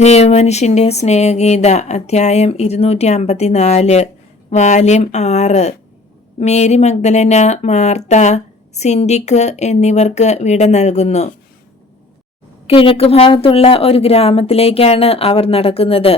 ദേവമനുഷ്യന്റെ സ്നേഹഗീത അധ്യായം 254 വാല്യം 6. മേരി മഗ്ദലന, മാർത്ത, സിൻഡിക്ക് എന്നിവർക്ക് വിട നൽകുന്നു. കിഴക്ക് ഭാഗത്തുള്ള ഒരു ഗ്രാമത്തിലേക്കാണ് അവർ നടക്കുന്നത്.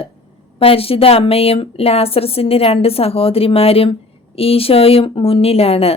പരിശുദ്ധ അമ്മയും ലാസറസിന്റെ 2 സഹോദരിമാരും ഈശോയും മുന്നിലാണ്.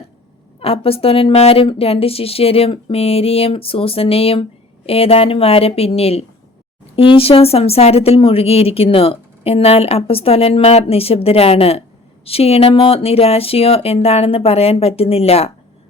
അപ്പസ്തോലന്മാരും 2 ശിഷ്യരും മേരിയും സൂസന്നയും ഏതാനും വാര പിന്നിൽ. ഈശോ സംസാരത്തിൽ മുഴുകിയിരിക്കുന്നു. എന്നാൽ അപ്പസ്തോലന്മാർ നിശബ്ദരാണ്. ക്ഷീണമോ നിരാശയോ എന്താണെന്ന് പറയാൻ പറ്റുന്നില്ല.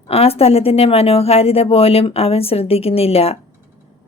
ആ സ്ഥലത്തിന്റെ മനോഹാരിത പോലും അവൻ ശ്രദ്ധിക്കുന്നില്ല.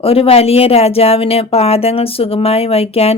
ഒരു വലിയ രാജാവിന് പാദങ്ങൾ സുഖമായി വയ്ക്കാൻ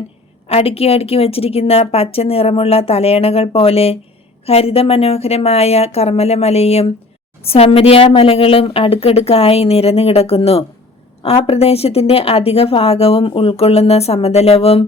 അടുക്കി അടുക്കി വച്ചിരിക്കുന്ന പച്ച നിറമുള്ള തലയണകൾ പോലെ ഹരിതമനോഹരമായ കർമ്മലമലയും സമരിയ മലകളും അടുക്കടുക്കായി നിരന്നു കിടക്കുന്നു. ആ പ്രദേശത്തിന്റെ അധിക ഭാഗവും ഉൾക്കൊള്ളുന്ന സമതലവും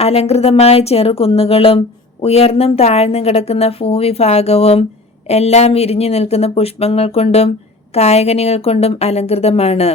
അലങ്കൃതമായ ചെറുകുന്നുകളും ഉയർന്നും താഴ്ന്നും കിടക്കുന്ന ഭൂവിഭാഗവും എല്ലാം വിരിഞ്ഞു നിൽക്കുന്ന പുഷ്പങ്ങൾ കൊണ്ടും കായ്കനികൾ കൊണ്ടും അലങ്കൃതമാണ്.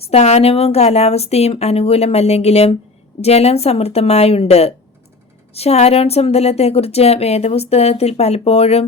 സ്ഥാനവും കാലാവസ്ഥയും അനുകൂലമല്ലെങ്കിലും ജലം സമൃദ്ധമായുണ്ട്. ഷാരോൺ സമതലത്തെക്കുറിച്ച് വേദപുസ്തകത്തിൽ പലപ്പോഴും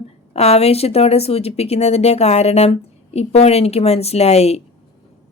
ആവേശത്തോടെ സൂചിപ്പിക്കുന്നതിന്റെ കാരണം ഇപ്പോഴെനിക്ക് മനസ്സിലായി.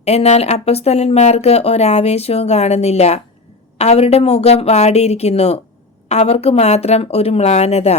എന്നാൽ അപ്പസ്തോലന്മാർക്ക് ഒരാവേശവും കാണുന്നില്ല. അവരുടെ മുഖം വാടിയിരിക്കുന്നു. അവർക്ക് മാത്രം ഒരു മ്ലാനത.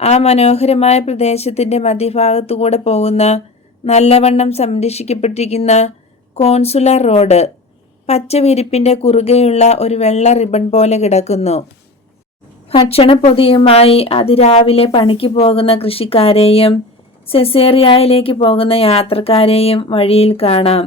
ആ മനോഹരമായ പ്രദേശത്തിന്റെ മധ്യഭാഗത്തുകൂടെ പോകുന്ന നല്ലവണ്ണം സംരക്ഷിക്കപ്പെട്ടിരിക്കുന്ന കോൺസുലർ റോഡ് പച്ചവിരിപ്പിന്റെ കുറുകെയുള്ള ഒരു വെള്ള റിബൺ പോലെ കിടക്കുന്നു. ഭക്ഷണപ്പൊതിയുമായി അതിരാവിലെ പണിക്ക് പോകുന്ന കൃഷിക്കാരെയും സെസേറിയയിലേക്ക് പോകുന്ന യാത്രക്കാരെയും വഴിയിൽ കാണാം.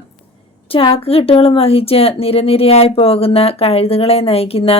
ചാക്കുകെട്ടുകളും വഹിച്ച് നിരനിരയായി പോകുന്ന കഴുതുകളെ നയിക്കുന്ന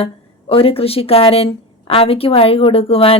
ഒരു കൃഷിക്കാരൻ അവയ്ക്ക് വഴി കൊടുക്കുവാൻ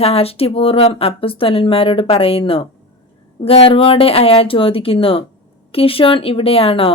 ധാർഷ്ട്യപൂർവം അപ്പസ്തോലന്മാരോട് പറയുന്നു. ഗർവോടെ അയാൾ ചോദിക്കുന്നു, കിഷോൺ ഇവിടെയാണോ?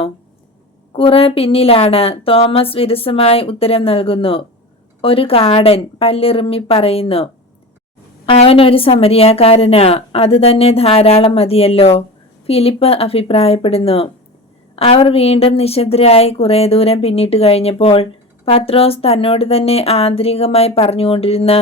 കുറെ പിന്നിലാണ്. തോമസ് വിരസമായി ഉത്തരം നൽകുന്നു. ഒരു കാടൻ പല്ലിറുമ്മി പറയുന്നു. അവൻ ഒരു സമരിയാക്കാരനാ. അത് തന്നെ ധാരാളം മതിയല്ലോ, ഫിലിപ്പ് അഭിപ്രായപ്പെടുന്നു. അവർ വീണ്ടും നിശബ്ദരായി കുറെ ദൂരം പിന്നിട്ട് കഴിഞ്ഞപ്പോൾ പത്രോസ് തന്നോട് തന്നെ ആന്തരികമായി പറഞ്ഞുകൊണ്ടിരുന്ന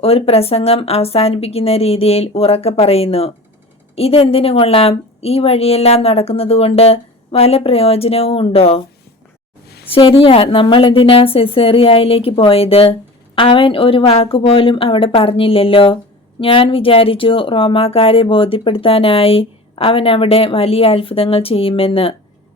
ഒരു പ്രസംഗം അവസാനിപ്പിക്കുന്ന രീതിയിൽ ഉറക്കെ പറയുന്നു. ഇതെന്തിനു കൊള്ളാം? ഈ വഴിയെല്ലാം നടക്കുന്നത് കൊണ്ട് വല്ല പ്രയോജനവും ഉണ്ടോ? ശരിയാ, നമ്മൾ എന്തിനാ സെസേറിയയിലേക്ക് പോയത്? അവൻ ഒരു വാക്കുപോലും അവിടെ പറഞ്ഞില്ലല്ലോ. ഞാൻ വിചാരിച്ചു റോമാക്കാരെ ബോധ്യപ്പെടുത്താനായി അവൻ അവിടെ വലിയ അത്ഭുതങ്ങൾ ചെയ്യുമെന്ന്.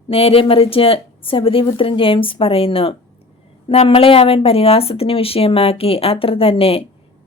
നേരെ മറിച്ച് സെബദിപുത്രൻ ജെയിംസ് പറയുന്നു. നമ്മളെ അവൻ പരിഹാസത്തിന് വിഷയമാക്കി, അത്ര തന്നെ,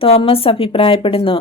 തോമസ് അഭിപ്രായപ്പെടുന്നു.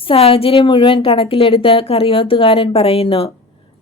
സാഹചര്യം മുഴുവൻ കണക്കിലെടുത്ത് കറിയോത്തുകാരൻ പറയുന്നു.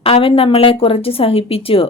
അവൻ നമ്മളെ കുറച്ച് സഹിപ്പിച്ചു.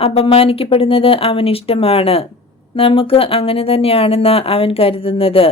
അപമാനിക്കപ്പെടുന്നത് അവൻ ഇഷ്ടമാണ്. നമുക്ക് അങ്ങനെ തന്നെയാണെന്ന് അവൻ കരുതുന്നത്.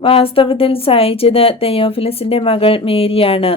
വാസ്തവത്തിൽ സഹിച്ചത് തെയോഫിലസിന്റെ മകൾ മേരിയാണ്.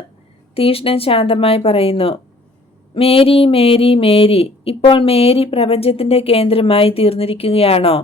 തീഷ്ണൻ ശാന്തമായി പറയുന്നു. Mary, Mary, Mary. ഇപ്പോൾ മേരി പ്രപഞ്ചത്തിന്റെ കേന്ദ്രമായി തീർന്നിരിക്കുകയാണോ?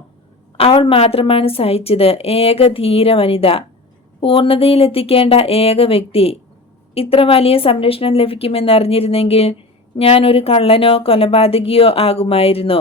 അവൾ മാത്രമാണ് സഹിച്ചത്. ഏക ധീര വനിത, പൂർണ്ണതയിലെത്തിക്കേണ്ട ഏക വ്യക്തി. ഇത്ര വലിയ സംരക്ഷണം ലഭിക്കുമെന്നറിഞ്ഞിരുന്നെങ്കിൽ ഞാൻ ഒരു കള്ളനോ കൊലപാതകിയോ ആകുമായിരുന്നു.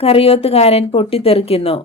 കറിയോത്തുകാരൻ പൊട്ടിത്തെറിക്കുന്നു.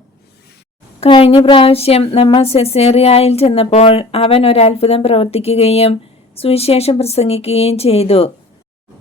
കഴിഞ്ഞ പ്രാവശ്യം നമ്മൾ സെസേറിയയിൽ ചെന്നപ്പോൾ അവൻ ഒരത്ഭുതം പ്രവർത്തിക്കുകയും സുവിശേഷം പ്രസംഗിക്കുകയും ചെയ്തു.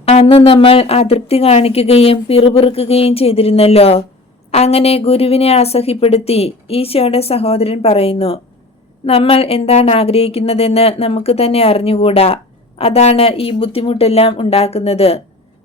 അന്ന് നമ്മൾ അതൃപ്തി കാണിക്കുകയും പിറുപിറുക്കുകയും ചെയ്തിരുന്നല്ലോ. അങ്ങനെ ഗുരുവിനെ അസഹ്യപ്പെടുത്തി. ഈശോയുടെ സഹോദരൻ പറയുന്നു. നമ്മൾ എന്താണ് ആഗ്രഹിക്കുന്നതെന്ന് നമുക്ക് തന്നെ അറിഞ്ഞുകൂടാ. അതാണ് ഈ ബുദ്ധിമുട്ടെല്ലാം ഉണ്ടാക്കുന്നത്.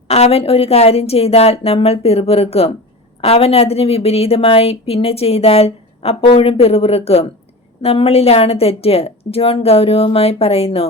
അവൻ ഒരു കാര്യം ചെയ്താൽ നമ്മൾ പിറുപിറുക്കും. അവൻ അതിന് വിപരീതമായി പിന്നെ ചെയ്താൽ അപ്പോഴും പിറുപിറുക്കും. നമ്മളിലാണ് തെറ്റ്, ജോൺ ഗൗരവമായി പറയുന്നു.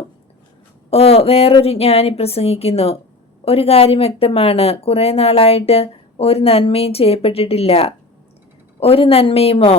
ഓ, വേറൊരു ജ്ഞാനി പ്രസംഗിക്കുന്നു. ഒരു കാര്യം വ്യക്തമാണ്, കുറെ നാളായിട്ട് ഒരു നന്മയും ചെയ്യപ്പെട്ടിട്ടില്ല. ഒരു നന്മയുമോ?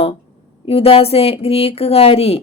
യുദാസെ, ഗ്രീക്കുകാരി,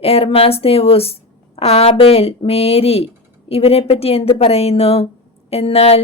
എർമാസ്തേവുസ്, ആബേൽ, മേരി, ഇവരെപ്പറ്റി എന്ത് പറയുന്നു? എന്നാൽ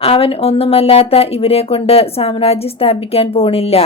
അവൻ ഒന്നുമല്ലാത്ത ഇവരെ കൊണ്ട് സാമ്രാജ്യം സ്ഥാപിക്കാൻ പോണില്ല.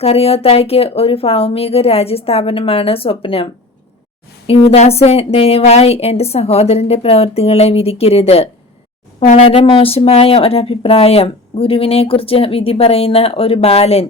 കറിയോത്തായ്ക്ക് ഒരു ഭൗമിക രാജ്യസ്ഥാപനമാണ് സ്വപ്നം. യുദാസെ, ദയവായി എന്റെ സഹോദരന്റെ പ്രവൃത്തികളെ വിധിക്കരുത്. വളരെ മോശമായ ഒരഭിപ്രായം. ഗുരുവിനെ കുറിച്ച് വിധി പറയുന്ന ഒരു ബാലൻ.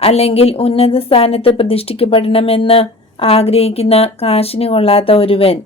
അല്ലെങ്കിൽ ഉന്നത സ്ഥാനത്ത് പ്രതിഷ്ഠിക്കപ്പെടണമെന്ന് ആഗ്രഹിക്കുന്ന കാശിന് കൊള്ളാത്ത ഒരുവൻ.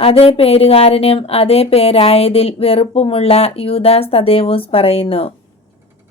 അതേ പേരുകാരനും അതേ പേരായതിൽ വെറുപ്പുമുള്ള യൂദാസ് തദേവൂസ് പറയുന്നു,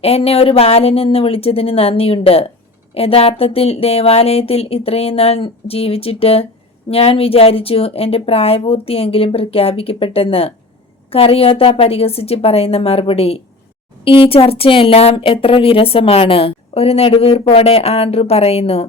എന്നെ ഒരു ബാലനെന്ന് വിളിച്ചതിന് നന്ദിയുണ്ട്. യഥാർത്ഥത്തിൽ ദേവാലയത്തിൽ ഇത്രയും നാൾ ജീവിച്ചിട്ട് ഞാൻ വിചാരിച്ചു എൻ്റെ പ്രായപൂർത്തിയെങ്കിലും പ്രഖ്യാപിക്കപ്പെട്ടെന്ന്. കറിയോത്ത പരിഹസിച്ച് പറയുന്ന മറുപടി. ഈ ചർച്ചയെല്ലാം എത്ര വിരസമാണ്. ഒരു നെടുവീർപ്പോടെ ആൻഡ്രു പറയുന്നു.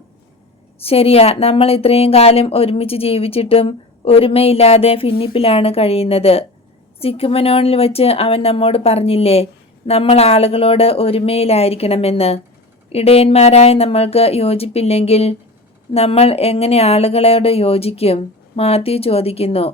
ശരിയാ, നമ്മൾ ഇത്രയും കാലം ഒരുമിച്ച് ജീവിച്ചിട്ടും ഒരുമയില്ലാതെ ഭിന്നിപ്പിലാണ് കഴിയുന്നത്. സിക്കുമനോണിൽ വെച്ച് അവൻ നമ്മോട് പറഞ്ഞില്ലേ, നമ്മൾ ആളുകളോട് ഒരുമയിലായിരിക്കണമെന്ന്. ഇടയന്മാരായ നമ്മൾക്ക് യോജിപ്പില്ലെങ്കിൽ നമ്മൾ എങ്ങനെ ആളുകളോട് യോജിക്കും? മാത്യു ചോദിക്കുന്നു.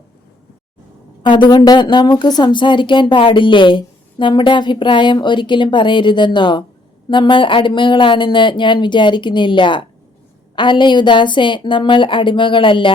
അതുകൊണ്ട് നമുക്ക് സംസാരിക്കാൻ പാടില്ലേ? നമ്മുടെ അഭിപ്രായം ഒരിക്കലും പറയരുതെന്നോ? നമ്മൾ അടിമകളാണെന്ന് ഞാൻ വിചാരിക്കുന്നില്ല. അല്ല യുദാസെ, നമ്മൾ അടിമകളല്ല.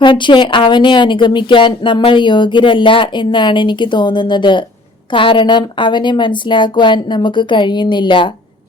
പക്ഷേ അവനെ അനുഗമിക്കാൻ നമ്മൾ യോഗ്യരല്ല എന്നാണ് എനിക്ക് തോന്നുന്നത്. കാരണം അവനെ മനസ്സിലാക്കുവാൻ നമുക്ക് കഴിയുന്നില്ല.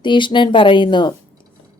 തീഷ്ണൻ പറയുന്നു.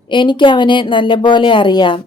എനിക്ക് അവനെ നല്ലപോലെ അറിയാം.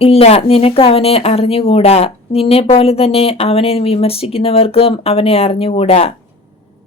ഇല്ല, നിനക്ക് അവനെ അറിഞ്ഞുകൂടാ. നിന്നെ പോലെ തന്നെ അവനെ വിമർശിക്കുന്നവർക്കും അവനെ അറിഞ്ഞുകൂടാ.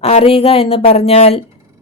അറിയുക എന്ന് പറഞ്ഞാൽ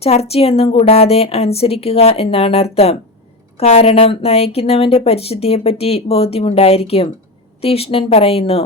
ചർച്ചയൊന്നും കൂടാതെ അനുസരിക്കുക എന്നാണ് അർത്ഥം. കാരണം നയിക്കുന്നവന്റെ പരിശുദ്ധിയെപ്പറ്റി ബോധ്യമുണ്ടായിരിക്കും. തീഷ്ണൻ പറയുന്നു.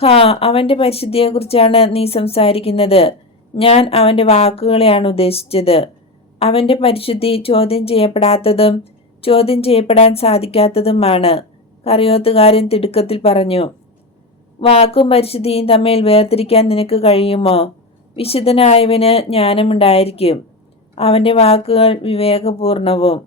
ഹാ, അവന്റെ പരിശുദ്ധിയെക്കുറിച്ചാണ് നീ സംസാരിക്കുന്നത്. ഞാൻ അവന്റെ വാക്കുകളെയാണ് ഉദ്ദേശിച്ചത്. അവന്റെ പരിശുദ്ധി ചോദ്യം ചെയ്യപ്പെടാത്തതും ചോദ്യം ചെയ്യപ്പെടാൻ സാധിക്കാത്തതുമാണ്, കറിയോത്തുകാരൻ തിടുക്കത്തിൽ പറഞ്ഞു. വാക്കും പരിശുദ്ധിയും തമ്മിൽ വേർതിരിക്കാൻ നിനക്ക് കഴിയുമോ? വിശുദ്ധനായവന് ജ്ഞാനമുണ്ടായിരിക്കും. അവന്റെ വാക്കുകൾ വിവേകപൂർണവും.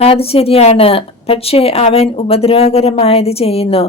അത് ശരിയാണ്, പക്ഷേ അവൻ ഉപദ്രവകരമായത് ചെയ്യുന്നു.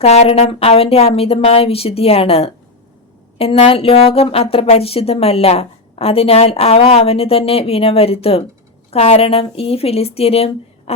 കാരണം അവന്റെ അമിതമായ വിശുദ്ധിയാണ്. എന്നാൽ ലോകം അത്ര പരിശുദ്ധമല്ല. അതിനാൽ അവ അവന് തന്നെ വിന വരുത്തും. കാരണം ഈ ഫിലിസ്ത്യരും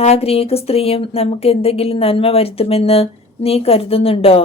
ആ ഗ്രീക്ക് സ്ത്രീയും നമുക്ക് എന്തെങ്കിലും നന്മ വരുത്തുമെന്ന് നീ കരുതുന്നുണ്ടോ?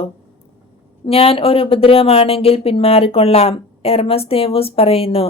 ഞാൻ ഒരു ഉപദ്രവമാണെങ്കിൽ പിന്മാറിക്കൊള്ളാം, എർമസ്തേവൂസ് പറയുന്നു.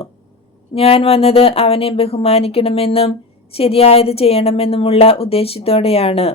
ഞാൻ വന്നത് അവനെ ബഹുമാനിക്കണമെന്നും ശരിയായത് ചെയ്യണമെന്നുമുള്ള ഉദ്ദേശ്യത്തോടെയാണ്.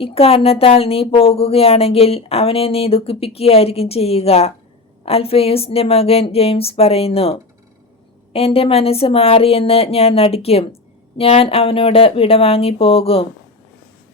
ഇക്കാരണത്താൽ നീ പോകുകയാണെങ്കിൽ അവനെ നീ ദുഃഖിപ്പിക്കുകയായിരിക്കും ചെയ്യുക, അൽഫേയൂസിന്റെ മകൻ ജെയിംസ് പറയുന്നു. എൻ്റെ മനസ്സ് മാറിയെന്ന് ഞാൻ നടിക്കും. ഞാൻ അവനോട് വിടവാങ്ങി പോകും.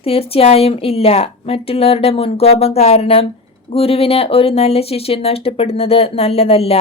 തീർച്ചയായും ഇല്ല. മറ്റുള്ളവരുടെ മുൻകോപം കാരണം ഗുരുവിന് ഒരു നല്ല ശിഷ്യൻ നഷ്ടപ്പെടുന്നത് നല്ലതല്ല.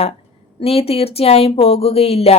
നീ തീർച്ചയായും പോകുകയില്ല,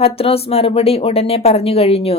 പത്രോസ് മറുപടി ഉടനെ പറഞ്ഞു കഴിഞ്ഞു.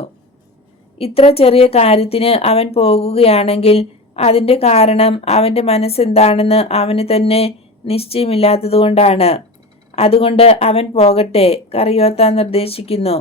ഇത്ര ചെറിയ കാര്യത്തിന് അവൻ പോകുകയാണെങ്കിൽ അതിൻ്റെ കാരണം അവൻ്റെ മനസ്സെന്താണെന്ന് അവന് തന്നെ നിശ്ചയമില്ലാത്തതുകൊണ്ടാണ്. അതുകൊണ്ട് അവൻ പോകട്ടെ, കറിയോത്ത നിർദ്ദേശിക്കുന്നു.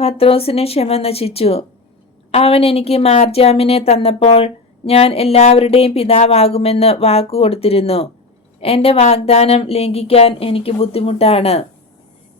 പത്രോസിന് ക്ഷമ നശിച്ചു. അവൻ എനിക്ക് മാർജാമിനെ തന്നപ്പോൾ ഞാൻ എല്ലാവരുടെയും പിതാവാകുമെന്ന് വാക്കു കൊടുത്തിരുന്നു. എൻ്റെ വാഗ്ദാനം ലംഘിക്കാൻ എനിക്ക് ബുദ്ധിമുട്ടാണ്.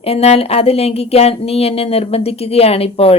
എന്നാൽ അത് ലംഘിക്കാൻ നീ എന്നെ നിർബന്ധിക്കുകയാണിപ്പോൾ.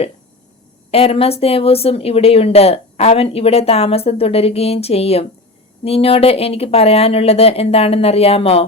എർമസ്തേവൂസും ഇവിടെയുണ്ട്. അവൻ ഇവിടെ താമസം തുടരുകയും ചെയ്യും. നിന്നോട് എനിക്ക് പറയാനുള്ളത് എന്താണെന്നറിയാമോ?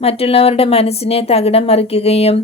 മറ്റുള്ളവരുടെ മനസ്സിനെ തകിടം മറിക്കുകയും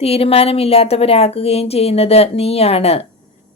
തീരുമാനമില്ലാത്തവരാക്കുകയും ചെയ്യുന്നത് നീയാണ്.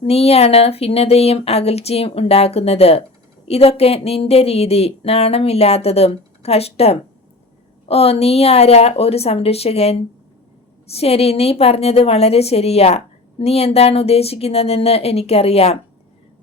നീയാണ് ഭിന്നതയും അകൽച്ചയും ഉണ്ടാക്കുന്നത്. ഇതൊക്കെ നിന്റെ രീതി. നാണമില്ലാത്തതും. കഷ്ടം. ഓ, നീ ആരാ? ഒരു സംരക്ഷകൻ? ശരി, നീ പറഞ്ഞത് വളരെ ശരിയാ. നീ എന്താണ് ഉദ്ദേശിക്കുന്നതെന്ന് എനിക്കറിയാം.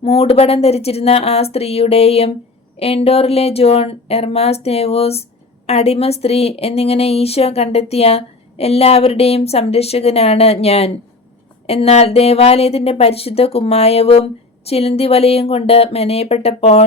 മൂടുപടം ധരിച്ചിരുന്ന ആ സ്ത്രീയുടെയും എൻഡോറിലെ ജോൺ, എർമാസ്തേവൂസ്, അടിമ സ്ത്രീ എന്നിങ്ങനെ ഈശോ കണ്ടെത്തിയ എല്ലാവരുടെയും സംരക്ഷകനാണ് ഞാൻ. എന്നാൽ ദേവാലയത്തിന്റെ പരിശുദ്ധ കുമ്മായവും ചിലന്തി വലയും കൊണ്ട് മെനയപ്പെട്ടപ്പോൾ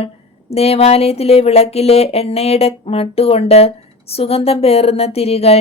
ദേവാലയത്തിലെ വിളക്കിലെ എണ്ണയുടെ മട്ടുകൊണ്ട് സുഗന്ധം പേറുന്ന തിരികൾ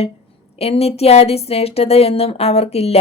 എന്നിത്യാദി ശ്രേഷ്ഠതയൊന്നും അവർക്കില്ല.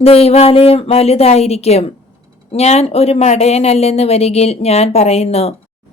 ദൈവാലയം വലുതായിരിക്കും. ഞാൻ ഒരു മടയനല്ലെന്ന് വരികിൽ ഞാൻ പറയുന്നു,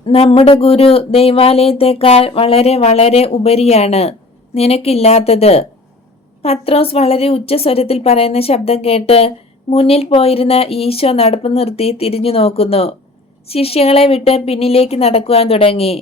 നമ്മുടെ ഗുരു ദൈവാലയത്തെക്കാൾ വളരെ വളരെ ഉപരിയാണ് നിനക്കില്ലാത്തത്. പത്രോസ് വളരെ ഉച്ചസ്വരത്തിൽ പറയുന്ന ശബ്ദം കേട്ട് മുന്നിൽ പോയിരുന്ന ഈശോ നടപ്പ് നിർത്തി തിരിഞ്ഞു നോക്കുന്നു. ശിഷ്യകളെ വിട്ട് പിന്നിലേക്ക് നടക്കുവാൻ തുടങ്ങി.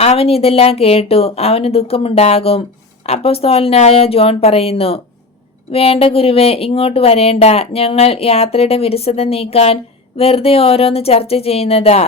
അവൻ ഇതെല്ലാം കേട്ടു. അവന് ദുഃഖമുണ്ടാകും. അപ്പോസ്തലനായ ജോൺ പറയുന്നു, വേണ്ട ഗുരുവേ, ഇങ്ങോട്ട് വരേണ്ട. ഞങ്ങൾ യാത്രയുടെ വിരസത നീക്കാൻ വെറുതെ ഓരോന്ന് ചർച്ച ചെയ്യുന്നതാ,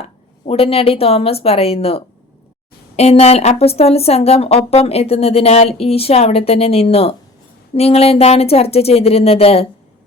ഉടനടി തോമസ് പറയുന്നു. എന്നാൽ അപ്പസ്തോല സംഘം ഒപ്പം എത്തുന്നതിനാൽ ഈശോ അവിടെ തന്നെ നിന്നു. നിങ്ങൾ എന്താണ് ചർച്ച ചെയ്തിരുന്നത്?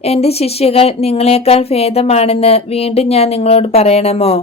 എന്റെ ശിഷ്യകൾ നിങ്ങളെക്കാൾ ഭേദമാണെന്ന് വീണ്ടും ഞാൻ നിങ്ങളോട് പറയണമോ?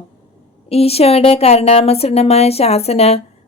ഈശോയുടെ കരുണാമസൃണമായ ശാസന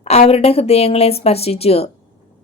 അവരുടെ ഹൃദയങ്ങളെ സ്പർശിച്ചു.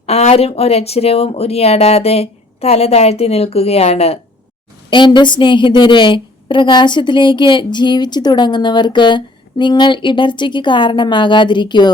ആരും ഒരക്ഷരവും ഉരിയാടാതെ തല താഴ്ത്തി നിൽക്കുകയാണ്. എന്റെ സ്നേഹിതരെ, പ്രകാശത്തിലേക്ക് ജീവിച്ചു തുടങ്ങുന്നവർക്ക് നിങ്ങൾ ഇടർച്ചയ്ക്ക് കാരണമാകാതിരിക്കൂ.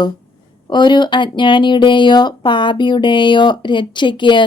ഒരു അജ്ഞാനിയുടെയോ പാപിയുടെയോ രക്ഷയ്ക്ക്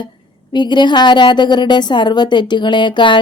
വിഗ്രഹാരാധകരുടെ സർവ്വ തെറ്റുകളേക്കാൾ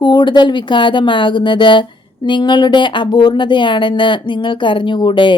കൂടുതൽ വിഘാതമാകുന്നത് നിങ്ങളുടെ അപൂർണതയാണെന്ന് നിങ്ങൾക്കറിഞ്ഞുകൂടെ?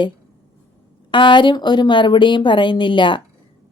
ആരും ഒരു മറുപടിയും പറയുന്നില്ല.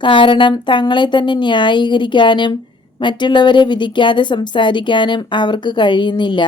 കാരണം തങ്ങളെ തന്നെ ന്യായീകരിക്കാനും മറ്റുള്ളവരെ വിധിക്കാതെ സംസാരിക്കാനും അവർക്ക് കഴിയുന്നില്ല.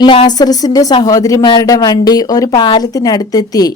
ലാസറസിന്റെ സഹോദരിമാരുടെ വണ്ടി ഒരു പാലത്തിനടുത്തെത്തി.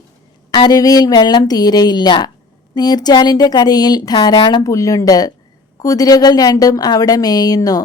അരുവിയിൽ വെള്ളം തീരെയില്ല. നീർച്ചാലിന്റെ കരയിൽ ധാരാളം പുല്ലുണ്ട്. കുതിരകൾ രണ്ടും അവിടെ മേയുന്നു.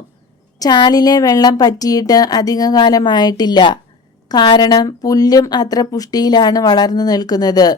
ചാലിലെ വെള്ളം പറ്റിയിട്ട് അധികകാലമായിട്ടില്ല. കാരണം പുല്ലും അത്ര പുഷ്ടിയിലാണ് വളർന്നു നിൽക്കുന്നത്.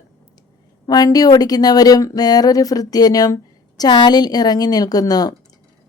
വണ്ടി ഓടിക്കുന്നവരും വേറൊരു ഭൃത്യനും ചാലിൽ ഇറങ്ങി നിൽക്കുന്നു.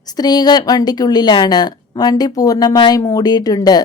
സ്ത്രീകൾ വണ്ടിക്കുള്ളിലാണ്. വണ്ടി പൂർണ്ണമായി മൂടിയിട്ടുണ്ട്.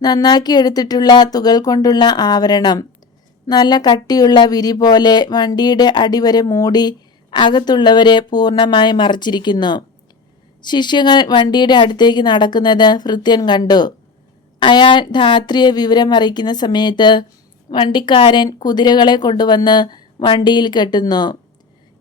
നന്നാക്കി എടുത്തിട്ടുള്ള തുകൽ കൊണ്ടുള്ള ആവരണം നല്ല കട്ടിയുള്ള വിരി പോലെ വണ്ടിയുടെ അടിവരെ മൂടി അകത്തുള്ളവരെ പൂർണ്ണമായി മറച്ചിരിക്കുന്നു. ശിഷ്യകൾ വണ്ടിയുടെ അടുത്തേക്ക് നടക്കുന്നത് ഭൃത്യൻ കണ്ടു. അയാൾ ധാത്രിയെ വിവരം അറിയിക്കുന്ന സമയത്ത് വണ്ടിക്കാരൻ കുതിരകളെ കൊണ്ടുവന്ന് വണ്ടിയിൽ കെട്ടുന്നു.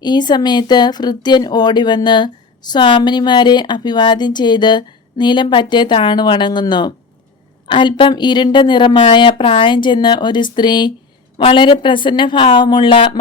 ഈ സമയത്ത് ഭൃത്യൻ ഓടിവന്ന് സ്വാമിനിമാരെ അഭിവാദ്യം ചെയ്ത് നീലം പറ്റെ താണു വണങ്ങുന്നു. അല്പം ഇരുണ്ട നിറമായ പ്രായം ചെന്ന ഒരു സ്ത്രീ വളരെ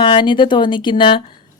മാന്യത തോന്നിക്കുന്ന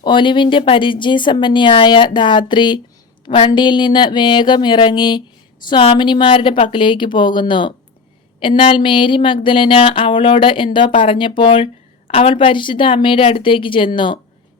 ഒലിവിന്റെ പരിചയസമ്പന്നയായ ധാത്രി വണ്ടിയിൽ നിന്ന് വേഗം ഇറങ്ങി സ്വാമിനിമാരുടെ പക്കലേക്ക് പോകുന്നു. എന്നാൽ മേരി മഗ്ദലന അവളോട് എന്തോ പറഞ്ഞപ്പോൾ അവൾ പരിശുദ്ധ അമ്മയുടെ അടുത്തേക്ക് ചെന്നു.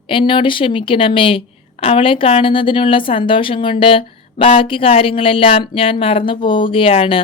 എന്നോട് ക്ഷമിക്കണമേ, അവളെ കാണുന്നതിനുള്ള സന്തോഷം കൊണ്ട് ബാക്കി കാര്യങ്ങളെല്ലാം ഞാൻ മറന്നു പോവുകയാണ്.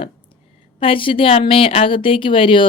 പരിശുദ്ധ അമ്മേ, അകത്തേക്ക് വരൂ.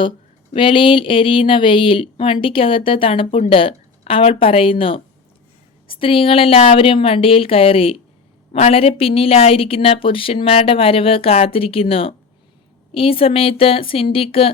വെളിയിൽ എരിയുന്ന വെയിൽ, വണ്ടിക്കകത്ത് തണുപ്പുണ്ട്, അവൾ പറയുന്നു. സ്ത്രീകളെല്ലാവരും വണ്ടിയിൽ കയറി. വളരെ പിന്നിലായിരിക്കുന്ന പുരുഷന്മാരുടെ വരവ് കാത്തിരിക്കുന്നു. ഈ സമയത്ത് സിൻഡിക്ക്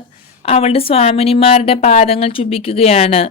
അവളുടെ സ്വാമിനിമാരുടെ പാദങ്ങൾ ചുംബിക്കുകയാണ്.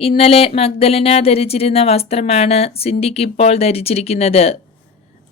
ഇന്നലെ മഗ്ദലന ധരിച്ചിരുന്ന വസ്ത്രമാണ് സിൻഡിക്ക് ഇപ്പോൾ ധരിച്ചിരിക്കുന്നത്.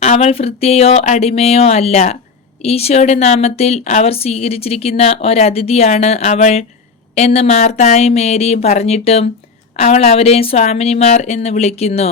അവൾ ഭൃത്യയോ അടിമയോ അല്ല. ഈശോയുടെ നാമത്തിൽ അവർ സ്വീകരിച്ചിരിക്കുന്ന ഒരതിഥിയാണ് അവൾ എന്ന് മാർത്തായും മേരിയും പറഞ്ഞിട്ടും അവൾ അവരെ സ്വാമിനിമാർ എന്ന് വിളിക്കുന്നു.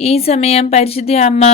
ഈ സമയം പരിശുദ്ധ അമ്മ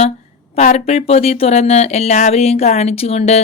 പർപ്പിൾ പൊതി തുറന്ന് എല്ലാവരെയും കാണിച്ചുകൊണ്ട്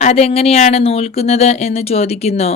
അതെങ്ങനെയാണ് നൂൽക്കുന്നത് എന്ന് ചോദിക്കുന്നു.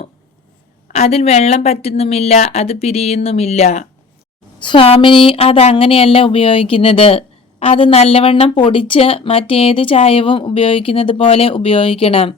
അതിൽ വെള്ളം പറ്റുന്നുമില്ല, അത് പിരിയുന്നുമില്ല. സ്വാമിനി, അതങ്ങനെയല്ല ഉപയോഗിക്കുന്നത്. അത് നല്ലവണ്ണം പൊടിച്ച് മറ്റേത് ചായവും ഉപയോഗിക്കുന്നത് പോലെ ഉപയോഗിക്കണം.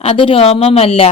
അത് രോമമല്ല,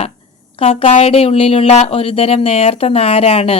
കക്കായുടെ ഉള്ളിലുള്ള ഒരുതരം നേർത്ത നാരാണ്.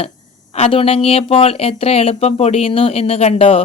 അതുണങ്ങിയപ്പോൾ എത്ര എളുപ്പം പൊടിയുന്നു എന്ന് കണ്ടോ?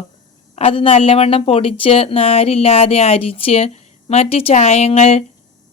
അത് നല്ലവണ്ണം പൊടിച്ച് നാരില്ലാതെ അരിച്ച് മറ്റ് ചായങ്ങൾ,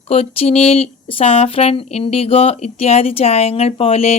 കൊച്ചിനിൽ, സാഫ്രൺ, ഇൻഡിഗോ ഇത്യാദി ചായങ്ങൾ പോലെ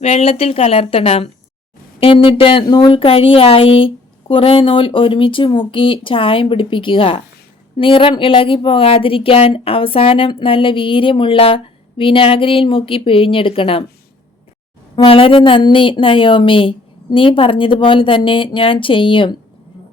വെള്ളത്തിൽ കലർത്തണം. എന്നിട്ട് നൂൽ കഴിയായി കുറെ നൂൽ ഒരുമിച്ച് മുക്കി ചായം പിടിപ്പിക്കുക. നിറം ഇളകി പോകാതിരിക്കാൻ അവസാനം നല്ല വീര്യമുള്ള വിനാഗിരിയിൽ മുക്കി പിഴിഞ്ഞെടുക്കണം. വളരെ നന്ദി നയോമി, നീ പറഞ്ഞതുപോലെ തന്നെ ഞാൻ ചെയ്യും.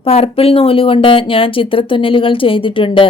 പർപ്പിൾ നൂലുകൊണ്ട് ഞാൻ ചിത്രത്തുന്നലുകൾ ചെയ്തിട്ടുണ്ട്.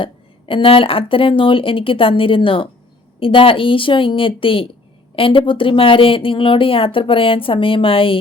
എന്നാൽ അത്തരം നൂൽ എനിക്ക് തന്നിരുന്നു. ഇതാ ഈശോ ഇങ്ങെത്തി. എൻ്റെ പുത്രിമാരെ, നിങ്ങളോട് യാത്ര പറയാൻ സമയമായി.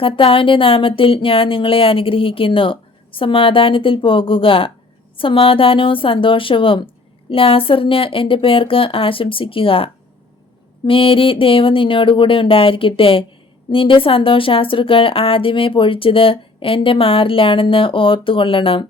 കർത്താവിൻ്റെ നാമത്തിൽ ഞാൻ നിങ്ങളെ അനുഗ്രഹിക്കുന്നു. സമാധാനത്തിൽ പോകുക. സമാധാനവും സന്തോഷവും. ലാസറിന് എൻ്റെ പേർക്ക് ആശംസിക്കുക. മേരി, ദൈവം നിന്നോടുകൂടെ ഉണ്ടായിരിക്കട്ടെ. നിന്റെ സന്തോഷാശ്രുക്കൾ ആദ്യമേ പൊഴിച്ചത് എൻ്റെ മാറിലാണെന്ന് ഓർത്തുകൊള്ളണം.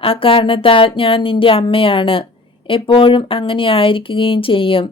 അക്കാരണത്താൽ ഞാൻ നിന്റെ അമ്മയാണ്. എപ്പോഴും അങ്ങനെ ആയിരിക്കുകയും ചെയ്യും.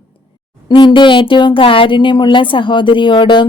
നിന്റെ ഏറ്റവും കാരുണ്യമുള്ള സഹോദരിയോടും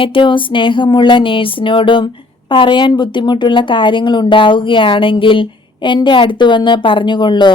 ഏറ്റവും സ്നേഹമുള്ള നേഴ്സിനോടും പറയാൻ ബുദ്ധിമുട്ടുള്ള കാര്യങ്ങൾ ഉണ്ടാവുകയാണെങ്കിൽ എൻ്റെ അടുത്ത് വന്ന് പറഞ്ഞുകൊള്ളൂ.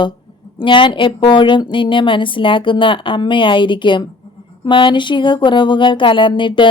ഞാൻ എപ്പോഴും നിന്നെ മനസ്സിലാക്കുന്ന അമ്മയായിരിക്കും. മാനുഷിക കുറവുകൾ കലർന്നിട്ട്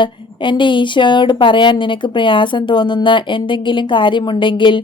എൻ്റെ ഈശോയോട് പറയാൻ നിനക്ക് പ്രയാസം തോന്നുന്ന എന്തെങ്കിലും കാര്യമുണ്ടെങ്കിൽ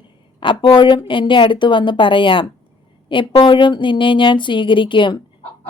അപ്പോഴും എൻ്റെ അടുത്ത് വന്ന് പറയാം. എപ്പോഴും നിന്നെ ഞാൻ സ്വീകരിക്കും.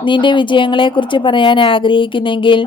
നിന്റെ വിജയങ്ങളെക്കുറിച്ച് പറയാൻ ആഗ്രഹിക്കുന്നെങ്കിൽ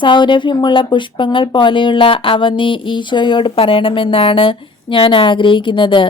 സൗരഭ്യമുള്ള പുഷ്പങ്ങൾ പോലെയുള്ള അവ നീ ഈശോയോട് പറയണമെന്നാണ് ഞാൻ ആഗ്രഹിക്കുന്നത്.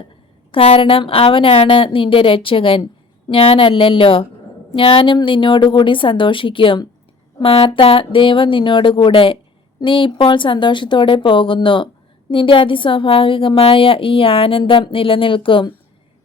കാരണം അവനാണ് നിന്റെ രക്ഷകൻ, ഞാനല്ലല്ലോ. ഞാനും നിന്നോടുകൂടി സന്തോഷിക്കും. മാർത്ത, ദൈവം നിന്നോടുകൂടെ. നീ ഇപ്പോൾ സന്തോഷത്തോടെ പോകുന്നു. നിന്റെ അതിസ്വാഭാവികമായ ഈ ആനന്ദം നിലനിൽക്കും.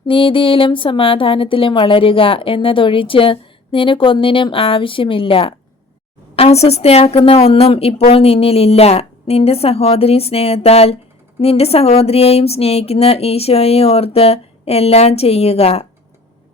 നീതിയിലും സമാധാനത്തിലും വളരുക എന്നതൊഴിച്ച് നിനക്കൊന്നിനും ആവശ്യമില്ല. അസ്വസ്ഥയാക്കുന്ന ഒന്നും ഇപ്പോൾ നിന്നിലില്ല. നിന്റെ സഹോദരി സ്നേഹത്താൽ നിന്റെ സഹോദരിയെയും സ്നേഹിക്കുന്ന ഈശോയെ ഓർത്ത് എല്ലാം ചെയ്യുക.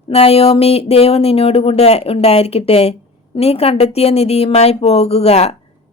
നയോമി, ദൈവം നിന്നോടുകൂടെ ഉണ്ടായിരിക്കട്ടെ. നീ കണ്ടെത്തിയ നിധിയുമായി പോകുക.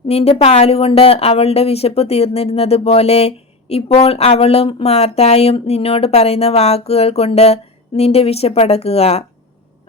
നിന്റെ പാലുകൊണ്ട് അവളുടെ വിശപ്പ് തീർന്നിരുന്നത് പോലെ ഇപ്പോൾ അവളും മാർത്തായും നിന്നോട് പറയുന്ന വാക്കുകൾ കൊണ്ട് നിന്റെ വിശപ്പടക്കുക.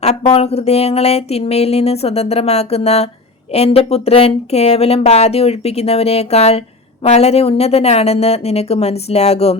അപ്പോൾ ഹൃദയങ്ങളെ തിന്മയിൽ നിന്ന് സ്വതന്ത്രമാക്കുന്ന എൻ്റെ പുത്രൻ കേവലം ബാധ ഒഴിപ്പിക്കുന്നവനേക്കാൾ വളരെ ഉന്നതനാണെന്ന് നിനക്ക് മനസ്സിലാകും.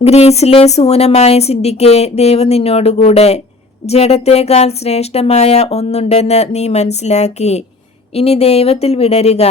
ഗ്രീസിലെ സൂനമായ സിന്ധിക്കെ, ദൈവം നിന്നോടുകൂടെ. ജഡത്തേക്കാൾ ശ്രേഷ്ഠമായ ഒന്നുണ്ടെന്ന് നീ മനസ്സിലാക്കി. ഇനി ദൈവത്തിൽ വിടരുക.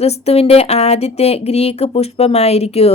ക്രിസ്തുവിൻ്റെ ആദ്യത്തെ ഗ്രീക്ക് പുഷ്പമായിരിക്കൂ.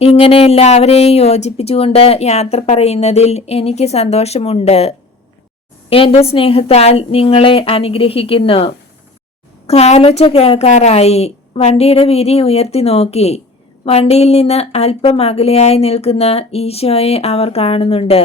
ഇങ്ങനെ എല്ലാവരെയും യോജിപ്പിച്ചുകൊണ്ട് യാത്ര പറയുന്നതിൽ എനിക്ക് സന്തോഷമുണ്ട്. എൻ്റെ സ്നേഹത്താൽ നിങ്ങളെ അനുഗ്രഹിക്കുന്നു. കാലൊച്ച കേൾക്കാറായി. വണ്ടിയുടെ വിരി ഉയർത്തി നോക്കി. വണ്ടിയിൽ നിന്ന് അല്പം അകലെയായി നിൽക്കുന്ന ഈശോയെ അവർ കാണുന്നുണ്ട്.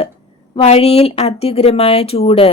വഴിയിൽ അത്യുഗ്രമായ ചൂട്.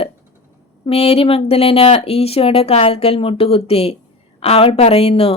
മേരി മഗ്ദലന ഈശോയുടെ കാൽക്കൽ മുട്ടുകുത്തി. അവൾ പറയുന്നു,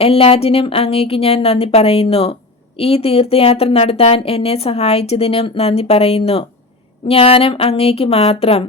എല്ലാറ്റിനും അങ്ങേക്ക് ഞാൻ നന്ദി പറയുന്നു. ഈ തീർത്ഥയാത്ര നടത്താൻ എന്നെ സഹായിച്ചതിനും നന്ദി പറയുന്നു. ജ്ഞാനം അങ്ങേക്ക് മാത്രം.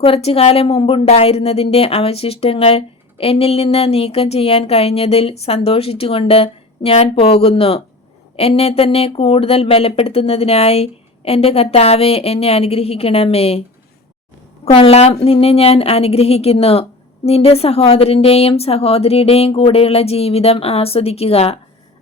കുറച്ചു കാലം മുമ്പുണ്ടായിരുന്നതിൻ്റെ അവശിഷ്ടങ്ങൾ എന്നിൽ നിന്ന് നീക്കം ചെയ്യാൻ കഴിഞ്ഞതിൽ സന്തോഷിച്ചുകൊണ്ട് ഞാൻ പോകുന്നു. എന്നെ തന്നെ കൂടുതൽ ബലപ്പെടുത്തുന്നതിനായി എൻ്റെ കർത്താവേ, എന്നെ അനുഗ്രഹിക്കണമേ. കൊള്ളാം, നിന്നെ ഞാൻ അനുഗ്രഹിക്കുന്നു. നിന്റെ സഹോദരൻ്റെയും സഹോദരിയുടെയും കൂടെയുള്ള ജീവിതം ആസ്വദിക്കുക.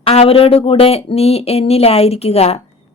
അവരോടുകൂടെ നീ എന്നിലായിരിക്കുക.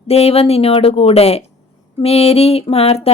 ദൈവം നിന്നോടുകൂടെ. മേരി, മാർത്ത,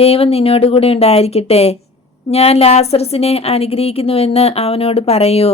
ദൈവം നിന്നോടുകൂടെ ഉണ്ടായിരിക്കട്ടെ. ഞാൻ ലാസറസിനെ അനുഗ്രഹിക്കുന്നുവെന്ന് അവനോട് പറയൂ.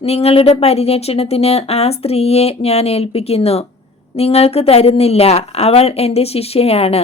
നിങ്ങളുടെ പരിരക്ഷണത്തിന് ആ സ്ത്രീയെ ഞാൻ ഏൽപ്പിക്കുന്നു. നിങ്ങൾക്ക് തരുന്നില്ല, അവൾ എൻ്റെ ശിഷ്യയാണ്.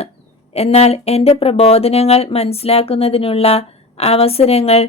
എന്നാൽ എൻ്റെ പ്രബോധനങ്ങൾ മനസ്സിലാക്കുന്നതിനുള്ള അവസരങ്ങൾ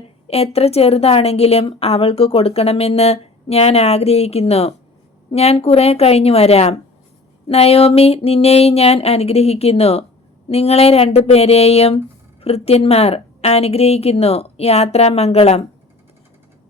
എത്ര ചെറുതാണെങ്കിലും അവൾക്ക് കൊടുക്കണമെന്ന് ഞാൻ ആഗ്രഹിക്കുന്നു. ഞാൻ കുറെ കഴിഞ്ഞു വരാം. നയോമി, നിന്നെയും ഞാൻ അനുഗ്രഹിക്കുന്നു. നിങ്ങളെ രണ്ടുപേരെയും ഭൃത്യന്മാർ അനുഗ്രഹിക്കുന്നു. യാത്രാമംഗളം.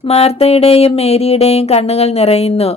മാർത്തയുടെയും മേരിയുടെയും കണ്ണുകൾ നിറയുന്നു.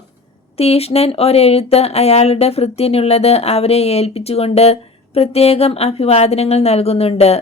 തീഷ്ണൻ ഒരെഴുത്ത് അയാളുടെ ഭൃത്യനുള്ളത് അവരെ ഏൽപ്പിച്ചുകൊണ്ട് പ്രത്യേകം അഭിവാദനങ്ങൾ നൽകുന്നുണ്ട്.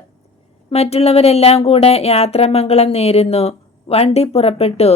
മറ്റുള്ളവരെല്ലാം കൂടെ യാത്രാമംഗളം നേരുന്നു. വണ്ടി പുറപ്പെട്ടു.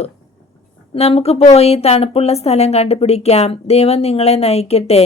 നമുക്ക് പോയി തണുപ്പുള്ള സ്ഥലം കണ്ടുപിടിക്കാം. ദൈവം നിങ്ങളെ നയിക്കട്ടെ.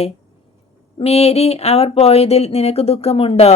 മേരി, അവർ പോയതിൽ നിനക്ക് ദുഃഖമുണ്ടോ?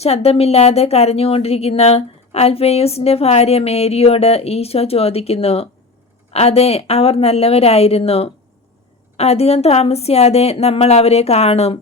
ശബ്ദമില്ലാതെ കരഞ്ഞുകൊണ്ടിരിക്കുന്ന അൽഫേയൂസിന്റെ ഭാര്യ മേരിയോട് ഈശോ ചോദിക്കുന്നു. അതെ, അവർ നല്ലവരായിരുന്നു. അധികം താമസിയാതെ നമ്മൾ അവരെ കാണും.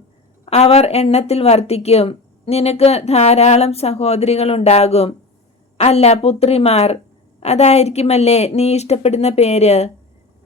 അവർ എണ്ണത്തിൽ വർദ്ധിക്കും. നിനക്ക് ധാരാളം സഹോദരികളുണ്ടാകും. അല്ല, പുത്രിമാർ. അതായിരിക്കുമല്ലേ നീ ഇഷ്ടപ്പെടുന്ന പേര്.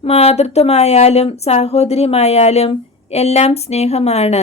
മാതൃത്വമായാലും സഹോദര്യമായാലും എല്ലാം സ്നേഹമാണ്.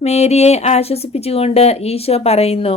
മേരിയെ ആശ്വസിപ്പിച്ചുകൊണ്ട് ഈശോ പറയുന്നു.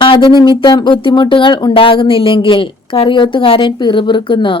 അത് നിമിത്തം ബുദ്ധിമുട്ടുകൾ ഉണ്ടാകുന്നില്ലെങ്കിൽ. കറിയോത്തുകാരൻ പിറുപിറുക്കുന്നു.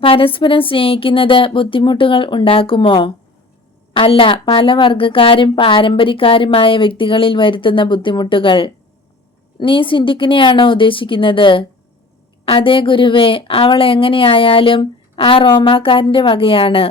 പരസ്പരം സ്നേഹിക്കുന്നത് ബുദ്ധിമുട്ടുകൾ ഉണ്ടാക്കുമോ? അല്ല, പല വർഗക്കാരും പാരമ്പര്യക്കാരുമായ വ്യക്തികളിൽ വരുത്തുന്ന ബുദ്ധിമുട്ടുകൾ. നീ സിന്ധിക്കിനെയാണോ ഉദ്ദേശിക്കുന്നത്? അതെ ഗുരുവേ, അവൾ എങ്ങനെയായാലും ആ റോമാക്കാരൻ്റെ വകയാണ്.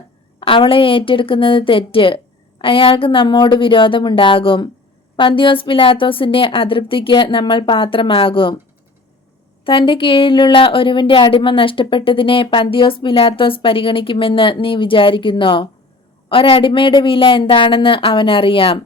അവളെ ഏറ്റെടുക്കുന്നത് തെറ്റ്. അയാൾക്ക് നമ്മോട് വിരോധമുണ്ടാകും. പന്തിയോസ് പിലാത്തോസിന്റെ അതൃപ്തിക്ക് നമ്മൾ പാത്രമാകും. തൻ്റെ കീഴിലുള്ള ഒരുവന്റെ അടിമ നഷ്ടപ്പെട്ടതിനെ പന്തിയോസ് പിലാത്തോസ് പരിഗണിക്കുമെന്ന് നീ വിചാരിക്കുന്നോ? ഒരടിമയുടെ വില എന്താണെന്ന് അവനറിയാം.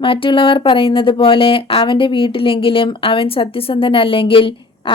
മറ്റുള്ളവർ പറയുന്നത് പോലെ അവൻ്റെ വീട്ടിലെങ്കിലും അവൻ സത്യസന്ധനല്ലെങ്കിൽ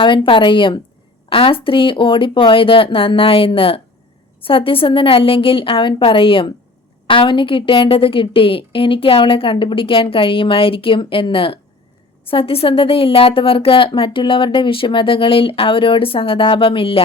അവൻ പറയും, ആ സ്ത്രീ ഓടിപ്പോയത് നന്നായെന്ന്. സത്യസന്ധനല്ലെങ്കിൽ അവൻ പറയും, അവന് കിട്ടേണ്ടത് കിട്ടി, എനിക്ക് അവളെ കണ്ടുപിടിക്കാൻ കഴിയുമായിരിക്കും എന്ന്. സത്യസന്ധതയില്ലാത്തവർക്ക് മറ്റുള്ളവരുടെ വിഷമതകളിൽ അവരോട് സഹതാപമില്ല.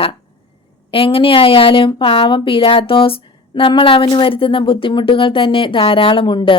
എങ്ങനെയായാലും പാവം പീലാത്തോസ് നമ്മൾ അവന് വരുത്തുന്ന ബുദ്ധിമുട്ടുകൾ തന്നെ ധാരാളമുണ്ട്.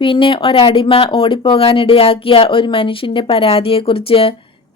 പിന്നെ ഒരടിമ ഓടിപ്പോകാനിടയാക്കിയ ഒരു മനുഷ്യന്റെ പരാതിയെക്കുറിച്ച്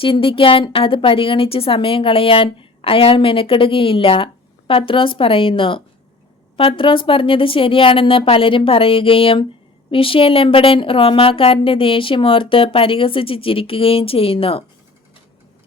ചിന്തിക്കാൻ, അത് പരിഗണിച്ച് സമയം കളയാൻ അയാൾ മെനക്കെടുകയില്ല. പത്രോസ് പറയുന്നു. പത്രോസ് പറഞ്ഞത് ശരിയാണെന്ന് പലരും പറയുകയും വിഷയലംബടൻ റോമാക്കാരന്റെ ദേഷ്യമോർത്ത് പരിഹസിച്ച് ചിരിക്കുകയും ചെയ്യുന്നു.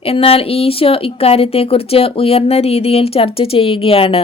എന്നാൽ ഈശോ ഇക്കാര്യത്തെക്കുറിച്ച് ഉയർന്ന രീതിയിൽ ചർച്ച ചെയ്യുകയാണ്.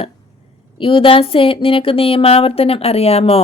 യൂദാസേ, നിനക്ക് നിയമാവർത്തനം അറിയാമോ?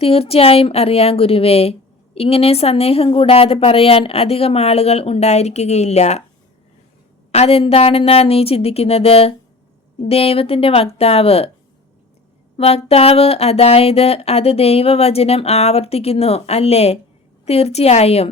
തീർച്ചയായും അറിയാം ഗുരുവേ. ഇങ്ങനെ സന്ദേഹം കൂടാതെ പറയാൻ അധികം ആളുകൾ ഉണ്ടായിരിക്കുകയില്ല. അതെന്താണെന്നാ നീ ചിന്തിക്കുന്നത്? ദൈവത്തിന്റെ വക്താവ്. വക്താവ്, അതായത് അത് ദൈവവചനം ആവർത്തിക്കുന്നു അല്ലേ? തീർച്ചയായും.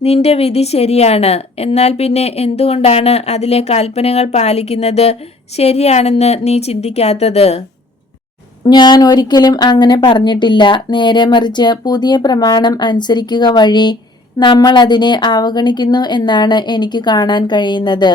നിന്റെ വിധി ശരിയാണ്. എന്നാൽ പിന്നെ എന്തുകൊണ്ടാണ് അതിലെ കൽപ്പനകൾ പാലിക്കുന്നത് ശരിയാണെന്ന് നീ ചിന്തിക്കാത്തത്? ഞാൻ ഒരിക്കലും അങ്ങനെ പറഞ്ഞിട്ടില്ല. നേരെ മറിച്ച് പുതിയ പ്രമാണം അനുസരിക്കുക വഴി നമ്മൾ അതിനെ അവഗണിക്കുന്നു എന്നാണ് എനിക്ക് കാണാൻ കഴിയുന്നത്.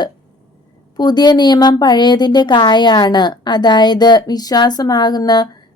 പുതിയ നിയമം പഴയതിൻ്റെ കായാണ്, അതായത് വിശ്വാസമാകുന്ന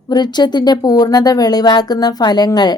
വൃക്ഷത്തിന്റെ പൂർണ്ണത വെളിവാക്കുന്ന ഫലങ്ങൾ.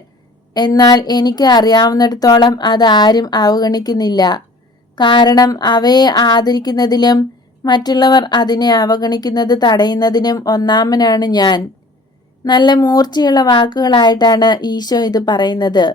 എന്നാൽ എനിക്ക് അറിയാവുന്നിടത്തോളം അത് ആരും അവഗണിക്കുന്നില്ല. കാരണം അവയെ ആദരിക്കുന്നതിലും മറ്റുള്ളവർ അതിനെ അവഗണിക്കുന്നത് തടയുന്നതിനും ഒന്നാമനാണ് ഞാൻ. നല്ല മൂർച്ചയുള്ള വാക്കുകളായിട്ടാണ് ഈശോ ഇത് പറയുന്നത്.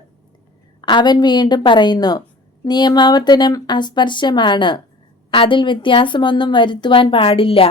അവൻ വീണ്ടും പറയുന്നു, നിയമാവർത്തനം അസ്പർശമാണ്. അതിൽ വ്യത്യാസമൊന്നും വരുത്തുവാൻ പാടില്ല.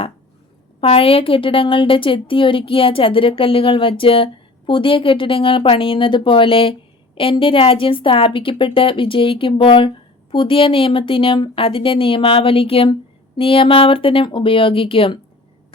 പഴയ കെട്ടിടങ്ങളുടെ ചെത്തിയൊരുക്കിയ ചതുരക്കല്ലുകൾ വച്ച് പുതിയ കെട്ടിടങ്ങൾ പണിയുന്നത് പോലെ എൻ്റെ രാജ്യം സ്ഥാപിക്കപ്പെട്ട് വിജയിക്കുമ്പോൾ പുതിയ നിയമത്തിനും അതിൻ്റെ നിയമാവലിക്കും നിയമാവർത്തനം ഉപയോഗിക്കും.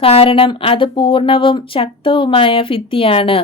കാരണം അത് പൂർണ്ണവും ശക്തവുമായ ഭിത്തിയാണ്.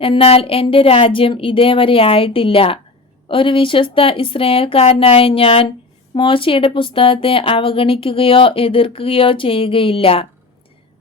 എന്നാൽ എൻ്റെ രാജ്യം ഇതേവരെ ആയിട്ടില്ല. ഒരു വിശ്വസ്ത ഇസ്രായേൽക്കാരനായ ഞാൻ മോശയുടെ പുസ്തകത്തെ അവഗണിക്കുകയോ എതിർക്കുകയോ ചെയ്യുകയില്ല.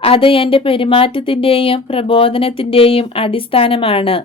അത് എൻ്റെ പെരുമാറ്റത്തിൻ്റെയും പ്രബോധനത്തിൻ്റെയും അടിസ്ഥാനമാണ്.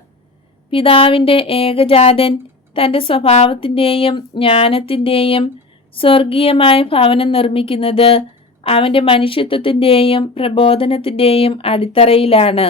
പിതാവിൻ്റെ ഏകജാതൻ തൻ്റെ സ്വഭാവത്തിൻ്റെയും ജ്ഞാനത്തിൻ്റെയും സ്വർഗീയമായ ഭവനം നിർമ്മിക്കുന്നത് അവൻ്റെ മനുഷ്യത്വത്തിൻ്റെയും പ്രബോധനത്തിൻ്റെയും അടിത്തറയിലാണ്.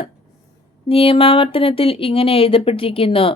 നിയമാവർത്തനത്തിൽ ഇങ്ങനെ എഴുതപ്പെട്ടിരിക്കുന്നു,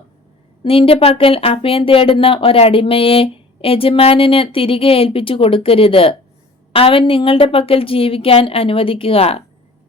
നിന്റെ പക്കൽ അഭയം തേടുന്ന ഒരടിമയെ യജമാനന് തിരികെ ഏൽപ്പിച്ചു കൊടുക്കരുത്. അവൻ നിങ്ങളുടെ പക്കൽ ജീവിക്കാൻ അനുവദിക്കുക.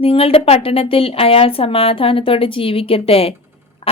നിങ്ങളുടെ പട്ടണത്തിൽ അയാൾ സമാധാനത്തോടെ ജീവിക്കട്ടെ.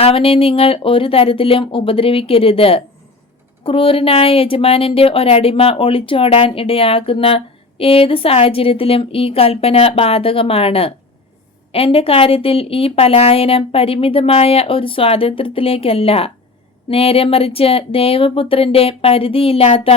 അവനെ നിങ്ങൾ ഒരു തരത്തിലും ഉപദ്രവിക്കരുത്. ക്രൂരനായ യജമാനന്റെ ഒരടിമ ഒളിച്ചോടാൻ ഇടയാക്കുന്ന ഏത് സാഹചര്യത്തിലും ഈ കൽപ്പന ബാധകമാണ്. എൻ്റെ കാര്യത്തിൽ ഈ പലായനം പരിമിതമായ ഒരു സ്വാതന്ത്ര്യത്തിലേക്കല്ല, നേരെ മറിച്ച് ദൈവപുത്രന്റെ പരിധിയില്ലാത്ത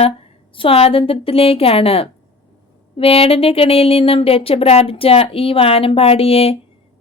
സ്വാതന്ത്ര്യത്തിലേക്കാണ്. വേടന്റെ കെണിയിൽ നിന്നും രക്ഷ പ്രാപിച്ച ഈ വാനമ്പാടിയെ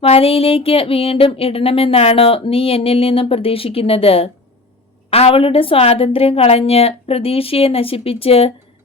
വലയിലേക്ക് വീണ്ടും ഇടണമെന്നാണോ നീ എന്നിൽ നിന്നും പ്രതീക്ഷിക്കുന്നത്? അവളുടെ സ്വാതന്ത്ര്യം കളഞ്ഞ് പ്രതീക്ഷയെ നശിപ്പിച്ച്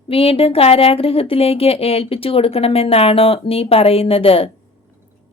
വീണ്ടും കാരാഗൃഹത്തിലേക്ക് ഏൽപ്പിച്ചു കൊടുക്കണമെന്നാണോ നീ പറയുന്നത്?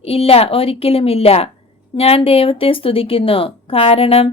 ഇല്ല, ഒരിക്കലുമില്ല. ഞാൻ ദൈവത്തെ സ്തുതിക്കുന്നു. കാരണം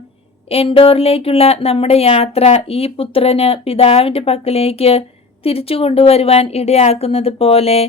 എൻഡോറിലേക്കുള്ള നമ്മുടെ യാത്ര ഈ പുത്രന് പിതാവിൻ്റെ പക്കലേക്ക് തിരിച്ചു കൊണ്ടുവരുവാൻ ഇടയാക്കുന്നത് പോലെ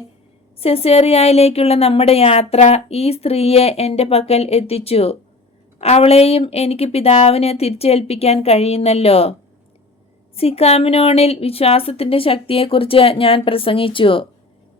സെസേറിയയിലേക്കുള്ള നമ്മുടെ യാത്ര ഈ സ്ത്രീയെ എൻ്റെ പക്കൽ എത്തിച്ചു. അവളെയും എനിക്ക് പിതാവിന് തിരിച്ചേൽപ്പിക്കാൻ കഴിയുന്നല്ലോ. സിക്കാമിനോണിൽ വിശ്വാസത്തിൻ്റെ ശക്തിയെക്കുറിച്ച് ഞാൻ പ്രസംഗിച്ചു.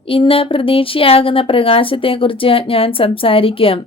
ഇന്ന് പ്രതീക്ഷയാകുന്ന പ്രകാശത്തെക്കുറിച്ച് ഞാൻ സംസാരിക്കും.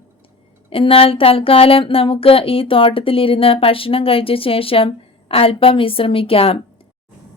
എന്നാൽ തൽക്കാലം നമുക്ക് ഈ തോട്ടത്തിലിരുന്ന് ഭക്ഷണം കഴിച്ച ശേഷം അല്പം വിശ്രമിക്കാം.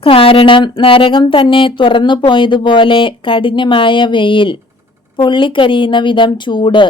കാരണം നരകം തന്നെ തുറന്നു പോയതുപോലെ കഠിനമായ വെയിൽ, പൊള്ളിക്കരിയുന്ന വിധം ചൂട്